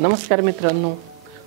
नमस्कार मित्रांनो,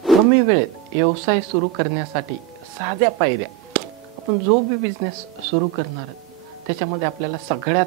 कमी वेळेत व्यवसाय सुरू करण्यासाठी साध्या पायऱ्या. आपण जो भी बिझनेस सुरू करणार त्याच्यामध्ये आपल्याला सगळ्यात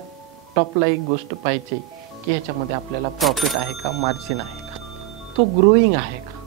टॉपला एक गोष्ट पाहिजे की ह्याच्यामध्ये आपल्याला प्रॉफिट आहे का, मार्जिन आहे का, तो ग्रोईंग आहे का.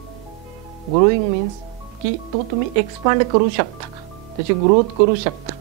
ग्रोईंग मीन्स की तो तुम्ही एक्सपांड करू शकता का, त्याची ग्रोथ करू शकता.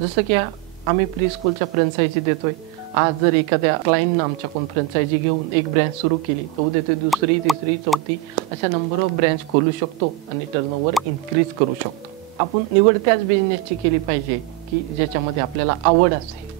जसं की आम्ही प्री स्कूलच्या फ्रँचायझी देतोय. आज जर एखाद्या क्लायंटनं आमच्याकडून फ्रँचायझी घेऊन एक ब्रँच सुरू केली तर उद्या ते दुसरी, तिसरी, चौथी अशा नंबर ऑफ ब्रँच खोलू शकतो आणि टर्नओव्हर इन्क्रीज करू शकतो. आपण निवड त्याच बिझनेसची केली पाहिजे की ज्याच्यामध्ये आपल्याला आवड असेल.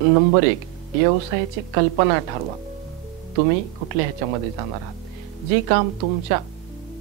नंबर 1, व्यवसायाची कल्पना ठरवा. तुम्ही कुठल्या ह्याच्यामध्ये जाणार आहात. जी काम तुमच्या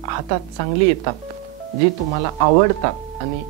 हातात चांगली येतात, जी तुम्हाला आवडतात आणि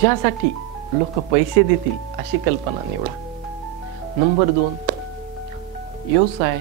ज्यासाठी लोक पैसे देतील अशी कल्पना निवडा. नंबर 2, व्यवसाय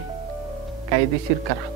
कायदेशीर करा.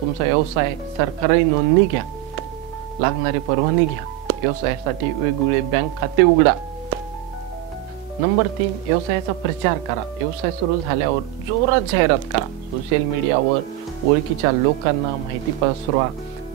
तुमचा व्यवसाय सरकारी नोंदणी घ्या, लागणारी परवानगी घ्या, व्यवसायासाठी वेगवेगळे बँक खाते उघडा. नंबर 3, व्यवसायाचा प्रचार करा. व्यवसाय सुरू झाल्यावर जोरात जाहिरात करा. सोशल मीडियावर ओळखीच्या लोकांना माहिती पसरवा.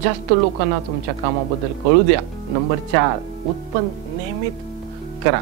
जास्त लोकांना तुमच्या कामाबद्दल कळू द्या. नंबर 4, उत्पन्न नियमित करा.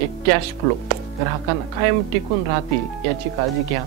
एक कॅश फ्लो ग्राहकांना कायम टिकून राहतील याची काळजी घ्या.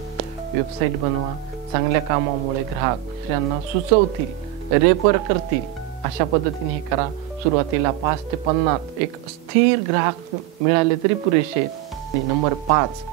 वेबसाईट बनवा. चांगल्या कामामुळे ग्राहक दुसऱ्यांना सुचवतील, रेफर करतील. अशा पद्धतीने हे करा. सुरुवातीला 5 ते 50 एक स्थिर ग्राहक मिळाले तरी पुरेसे आहेत. आणि नंबर 5,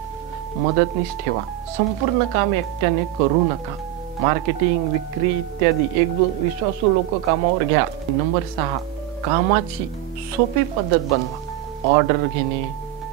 मदतनीस ठेवा. संपूर्ण काम एकट्याने करू नका. मार्केटिंग, विक्री इत्यादी 1-2 विश्वासू लोक कामावर घ्या. नंबर 6, कामाची सोपी पद्धत बनवा. ऑर्डर घेणे,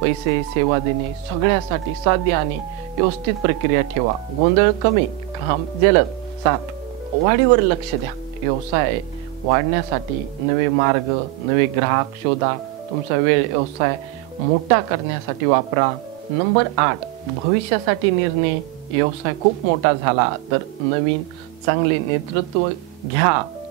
पैसे, सेवा देणे सगळ्यासाठी साधी आणि व्यवस्थित प्रक्रिया ठेवा. गोंधळ कमी, काम जलद. 7, वाढीवर लक्ष द्या. व्यवसाय वाढण्यासाठी नवे मार्ग, नवे ग्राहक शोधा. तुमचा वेळ व्यवसाय मोठा करण्यासाठी वापरा. नंबर 8, भविष्यासाठी निर्णय. व्यवसाय खूप मोठा झाला तर नवीन चांगले नेतृत्व घ्या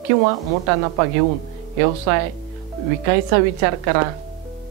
किंवा मोठा नफा घेऊन व्यवसाय विकायचा विचार करा.